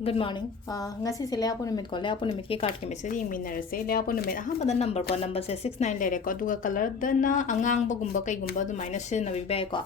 Good morning. Ngasigi layout numit ko layout numit ki card ki message minner se layout numit pada number ko number se 69 lere ko duga color dana angang bagumba kai gumba du minus se nabi bai ko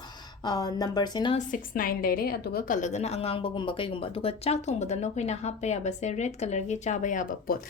number se na 69 lere aduga color dana angang bagumba kai gumba duga chak thong badana hoina happa ya ba se red color ki chaba ya ba pot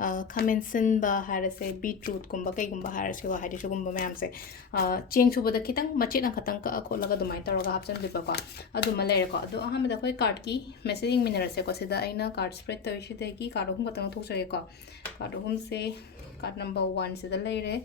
khamen sin ba hara se beetroot gumba kai gumba hara se ko haidi su gumba mayam se ching su bada kitang machit ang khatang ka ko laga du mai taraga hapsan bi ba ko adu malere ko adu ahamada koi card ki messaging minner se ko se aina card spread to issue tegi card hum katang thok chage ko card hum se card number 1 se da leire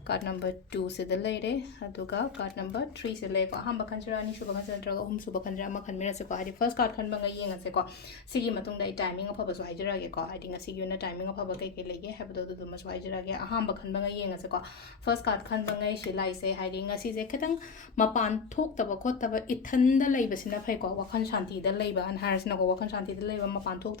card number 2 se da leire aduga card number 3 se le ko hamba khanjara ni shuba khanjara draga hum shuba khanjara ma khan mira se ko hadi first card khan banga yenga se ko sigi matung dai timing of ba so hajara ge ko hadi nga sigi na timing of ba kai kai lege have do do ma so hajara ge hamba khan banga yenga se ko first card khan banga shi lai se hadi nga si je khetang mapan thok taba khot taba ithan da leiba sina phai ko wakhan shanti da leiba an haras na ko wakhan shanti da leiba mapan thok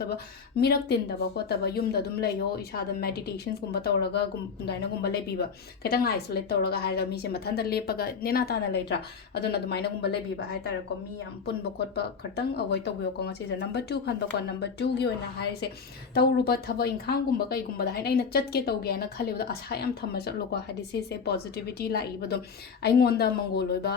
taba mirak tin taba ko taba yum da dum leyo isha da meditations gumba tawraga gum daina gumba lebiba ketang isolate tawraga haga mi se mathan da lepaga nena ta na leitra aduna dumaina gumba lebiba hai tar ko mi am pun ba khot ba khatang avoid tawbiyo ko ngasi number 2 khan ba ko number 2 gi oina hai se tawruba thaba inkhang gumba kai gumba da hai aina chat ke tawge na khali da asa yam thamma chalo ko hadi se positivity la ibadum aingonda mangol oiba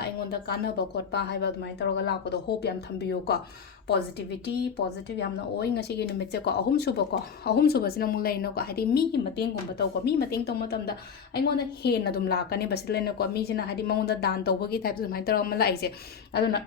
aingonda kana ba khot pa hai ba dumai tawraga la ko do hope yam thambiyo ko positivity positive yamna oi ngasi gi numit se ko ahum suba sina mu leina ko hadi mi gi mateng gumba taw ko mi mateng taw matam da aingonda he na dum la kani basilena ko mi sina hadi mangonda dan taw gi type dumai tawraga mala aise aduna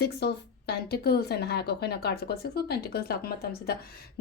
six of Pentacles and high ko khona cards ko six of Pentacles la kuma tam sida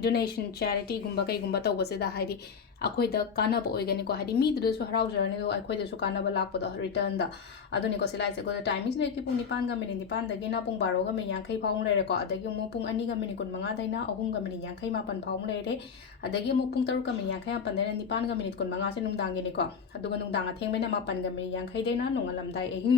donation charity gumba kai gumba taw sida hadi akhoi da kana ba oigani ko hadi mi du su harau jarni do akhoi da su kana ba lak da return da aduni ko silai se ko timing ne ki pung nipan ga mini nipan da gina pung baro ga me yankhai phaung le re ko adagi mo pung ani ga mini kun manga daina ahum ga mini yankhai mapan phaung le re adagi mo pung taru ga mini yankhai mapan daina nipan ga mini kun manga se nungdang gi ni ko aduga nungdang a theng bena mapan ga mini yankhai daina nongalam dai hing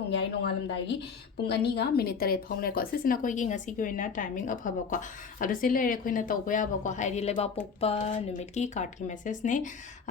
nongyai nongalam dai gi pung ani ga mini tare phaung le ko sisina ko gi ngasi ko na timing of haba ko adu se le re khoina taw ya ba ko hairi leba pokpa numit ki card ki message ne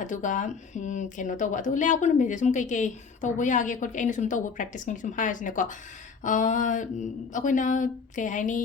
aduga keno taw adu le apun me sum kai kai taw ya ge khot aina sum taw practice ngi sum ha sine ko akoina kai haini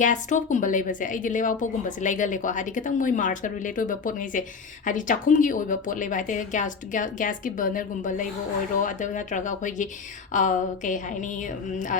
gas stove kumba leiba se ai dilewa po kumba se leiga le ko hadi ketang moi mars ka relate oiba pot ngai se hadi chakhum gi oiba pot leiba te gas ki burner gumba leibo oiro adana traga khoi gi kai haini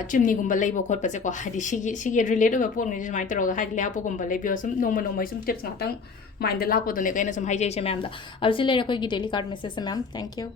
chimney gumba leibo khot pa se ko hadi sigi relate oiba pot ngai mai troga hadi le po gumba lebi sum no sum tips ngatang mind la ko done kai na sum haije se ma'am da also le khoi gi daily card message ma'am thank you